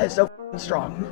It's so strong.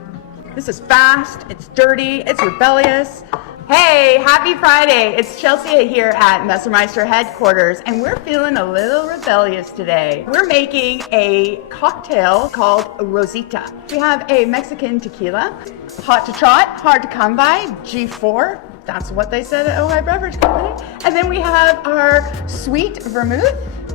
This is fast, it's dirty, it's rebellious. Hey, happy Friday. It's Chelsea here at Messermeister headquarters, and we're feeling a little rebellious today. We're making a cocktail called Rosita. We have a Mexican tequila, hot to trot, hard to come by, G4. That's what they said at Ojai Beverage Company. And then we have our sweet vermouth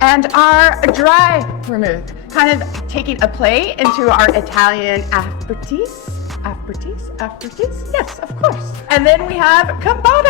and our dry vermouth, kind of taking a play into our Italian aperitifs. Aperitifs? Yes, of course. And then we have campane.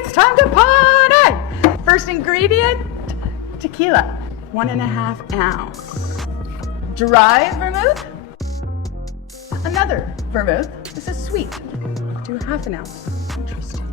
It's time to party. First ingredient, tequila, 1.5 ounce. Dry vermouth, another vermouth. This is sweet. Do 1/2 ounce. Interesting.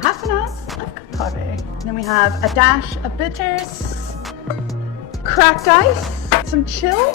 1/2 ounce of campane. Then we have a dash of bitters, cracked ice, some chill.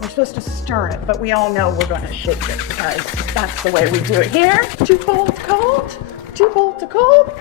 We're supposed to stir it, but we all know we're going to shake it because that's the way we do it here. Too cold to cold, too cold to cold,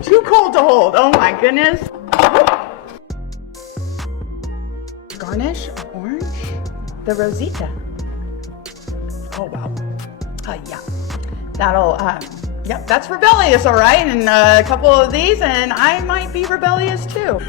too cold to hold. Oh my goodness. Garnish of orange, the Rosita. Oh wow. Yeah. That'll, yep, that's rebellious, all right? And a couple of these, and I might be rebellious too.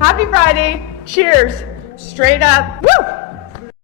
Happy Friday. Cheers. Straight up. Woo!